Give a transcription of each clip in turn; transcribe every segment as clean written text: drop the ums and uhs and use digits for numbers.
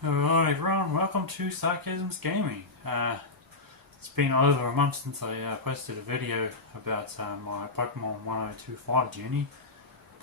Hello everyone, welcome to Sarcasms Gaming. It's been over a month since I posted a video about my Pokemon 102 fighter journey,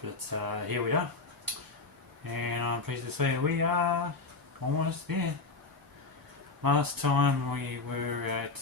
but here we are, and I'm pleased to say we are almost there. Last time we were at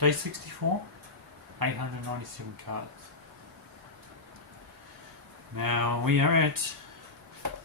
day 64, 897 cards. Now we are at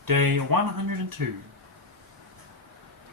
day 102.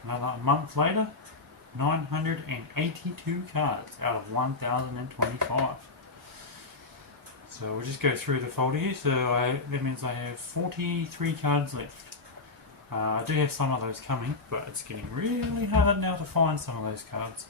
Another month later, 982 cards out of 1025. So we'll just go through the folder here. So that means I have 43 cards left. I do have some of those coming, but it's getting really hard now to find some of those cards.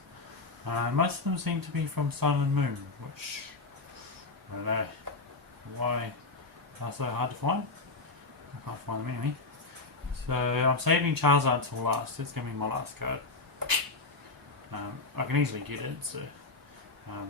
Most of them seem to be from Sun and Moon, which I don't know why are so hard to find. I can't find them anyway. So I'm saving Charizard until last. It's going to be my last card. I can easily get it, so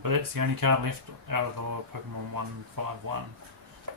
but that's the only card left out of the Pokemon 151.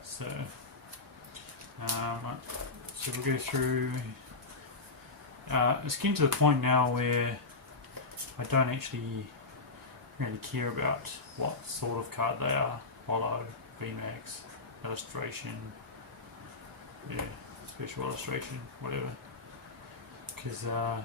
So we'll go through. It's getting to the point now where I don't actually really care about what sort of card they are. Holo, VMAX, illustration, special illustration, whatever, because I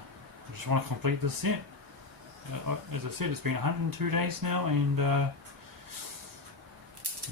just want to complete this set. As I said, it's been 102 days now, and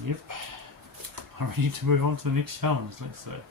yep, I'm ready to move on to the next challenge, let's say.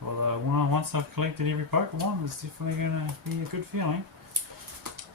Well, once I've collected every Pokemon, it's definitely going to be a good feeling.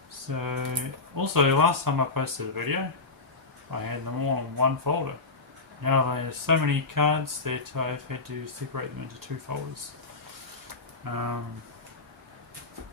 So, also, last time I posted a video, I had them all in one folder. Now there's so many cards that I've had to separate them into two folders.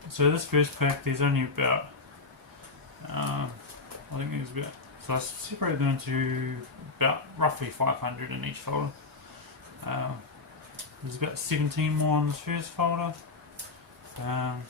So this first pack, there's only about, I think there's about, so I separated them into about roughly 500 in each folder. There's about 17 more in this first folder. And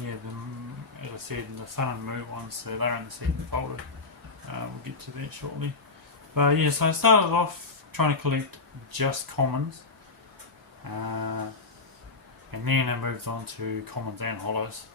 yeah, as I said, the Sun and Moon ones, so they're in the second folder. We'll get to that shortly. But yeah, so I started off trying to collect just commons. And then I moved on to commons and holos.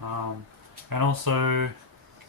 And also, a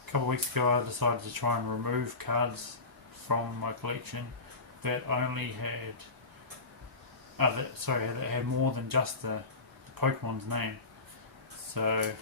couple of weeks ago I decided to try and remove cards from my collection that only had that had more than just the Pokemon's name. So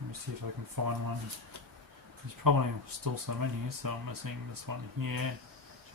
let me see if I can find one. There's probably still some in here, so I'm missing this one here,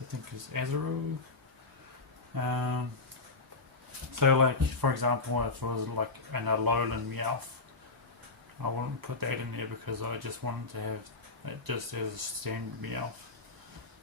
which I think is Azurill. So like, for example, if it was like an Alolan Meowth, I wouldn't put that in there because I just wanted to have it just as a standard Meowth.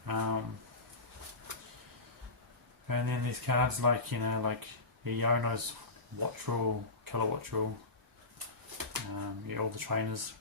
And then there's cards like, like Iono's Wattrel, Kilowattrel, all the trainers.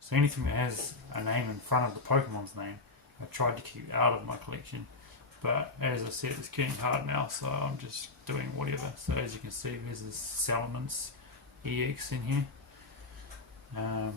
So anything that has a name in front of the Pokemon's name, I tried to keep out of my collection. But as I said, it's getting hard now, so I'm just doing whatever. So as you can see, there's this Salamence EX in here. I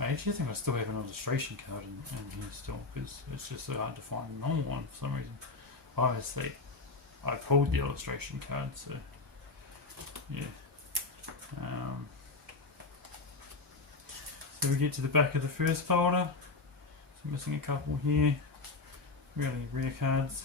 actually think I still have an illustration card in here still, because it's just so hard to find a normal one for some reason. Obviously, I pulled the illustration card, so yeah. So we get to the back of the first folder. So missing a couple here. Really rare cards.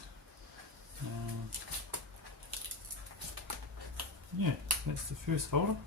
Yeah, that's the first folder.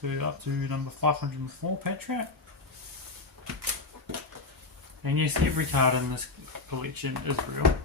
So up to number 504, Patrat. And yes, every card in this collection is real.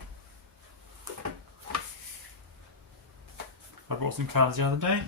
I brought some cards the other day,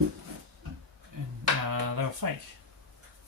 and they were fake.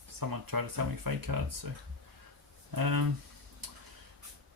Someone tried to sell me fake cards, so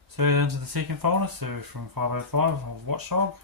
so into the second folder, so from 505 of Watchdog,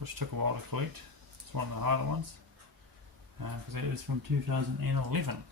which took a while to collect. It's one of the harder ones, because it is from 2011.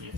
Yeah,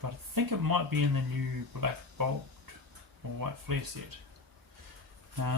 but I think it might be in the new Black Bolt or White Flare set.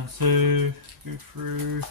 So go through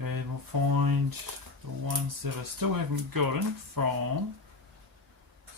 and we'll find the ones that I still haven't gotten from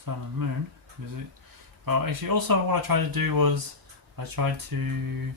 Sun and Moon. Is it? Actually, also what I tried to do was I tried to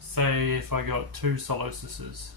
say if I got 2 Solstices,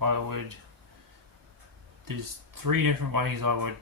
I would. There's 3 different ways I would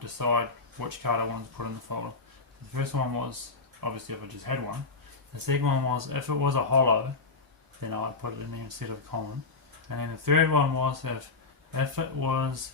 decide which card I wanted to put in the folder. The first one was obviously if I just had one. The second one was if it was a holo, then I'd put it in there instead of a common. And then the third one was if it was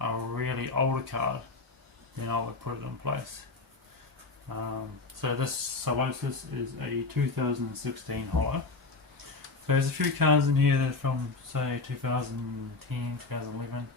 a really older card, then I would put it in place. So this Solstice is a 2016 holo. So there's a few cards in here that are from say 2010, 2011.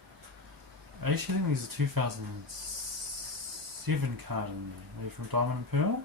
I actually think there's a 2007 card in there, maybe from Diamond and Pearl.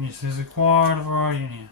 Yes, there's quite a variety in here.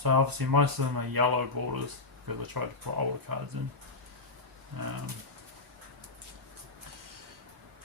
So obviously most of them are yellow borders because I tried to put older cards in.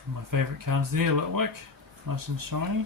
My favourite cards there, Litwick, nice and shiny.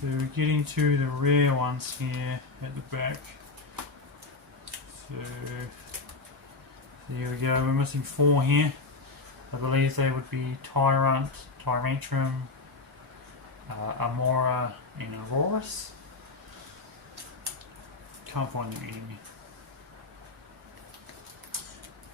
So we're getting to the rare ones here at the back. So there we go, we're missing 4 here. I believe they would be Tyrant, Tyrantrum, Amora and Aurorus. Can't find them anywhere.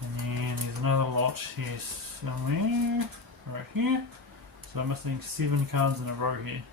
And then there's another lot here somewhere, right here. So I'm missing 7 cards in a row here.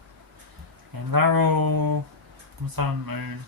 And they're all from Sun and Moon,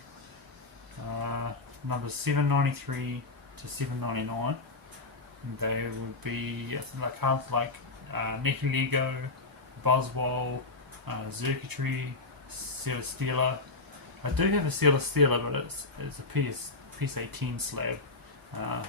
numbers 793 to 799. And they would be like cards like Nihilego, Buzzwole, Xurkitree, Celesteela. I do have a Celesteela, but it's a PSA 10 slab.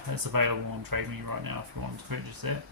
It's available on Trade Me right now if you want to purchase that.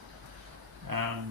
Yeah,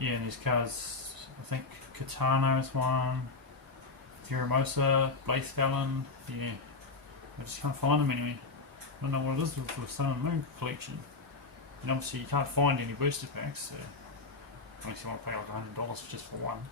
and these cards, I think Katana is one, Furimosa, Blacephalon, yeah. I just can't find them anywhere. I don't know what it is with the Sun and Moon collection. And obviously you can't find any booster packs, so unless you want to pay like $100 just for one.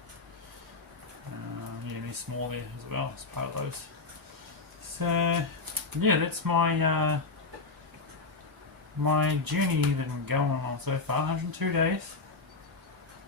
Yeah, and these small there as well, as part of those. So yeah, that's my my journey that I'm going on so far, 102 days.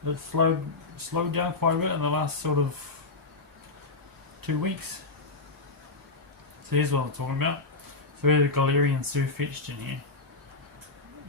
It's slowed down quite a bit in the last sort of 2 weeks. So here's what I'm talking about. So we have a Galarian Sirfetch'd in here.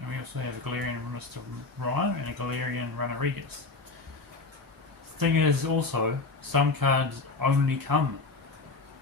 And we also have a Galarian Mr. Ryan and a Galarian Runerigus. The thing is also, some cards only come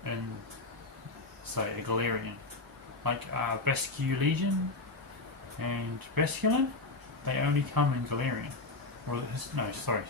in, say, a Galarian. Like Bascu Legion and Basculin, they only come in Galarian. Or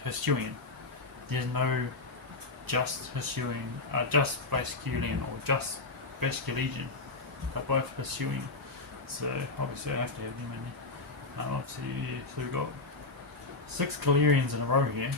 Hisuian. There's no just Hisuian, just Basculian or just Basculegion. They're both Hisuian. So obviously I have to have them in there. Obviously, so we've got 6 Galarians in a row here.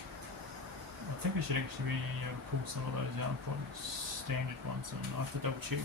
I think we should actually be able to pull some of those out and put standard ones in. I have to double check.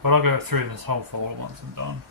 But I'll go through this whole folder once I'm done.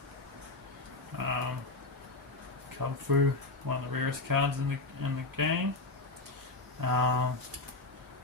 Kubfu, one of the rarest cards in the game. Yeah,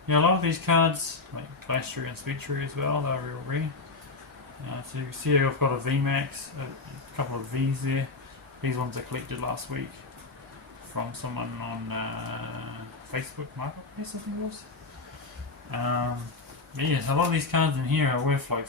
a lot of these cards, like Glastrier and Spectre as well, they're real rare. So you can see I've got a VMAX, a couple of V's there. These ones I collected last week from someone on Facebook Marketplace, I think it was. Yeah, so a lot of these cards in here are worth like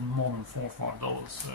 more than $4 or $5. So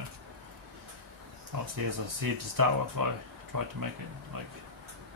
obviously, as I said to start with, I tried to make it like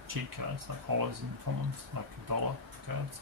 cheap cards, like holos and commons, like $1 cards.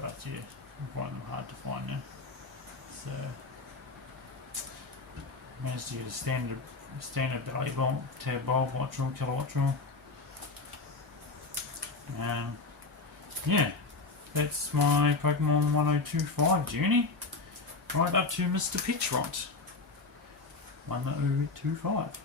But yeah, I'm finding them hard to find now. So managed to get a standard Belly Bomb, Tab Bulb, Wattrel, Kilowattrel. Yeah, that's my Pokemon 1025 journey. Right up to Mr. Petrot. 1025.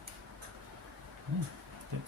Yeah,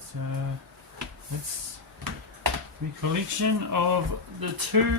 that's the collection of the two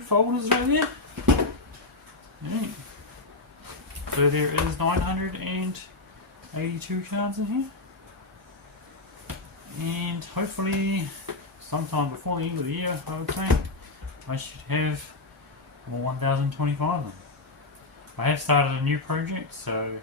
folders right there. Yeah. So there is 982 cards in here, and hopefully sometime before the end of the year, I would say, I should have all 1025 of them. I have started a new project, so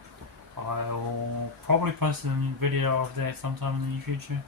I'll probably post a video of that sometime in the near future.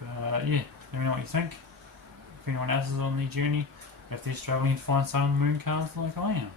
But yeah, let me know what you think. If anyone else is on their journey, if they're struggling to find Sun and Moon cards like I am.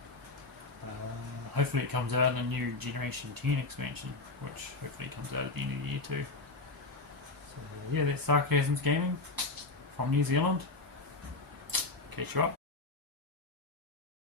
Hopefully it comes out in a new Generation 10 expansion, which hopefully comes out at the end of the year too. So yeah, that's Sarcasms Gaming from New Zealand. Catch you up.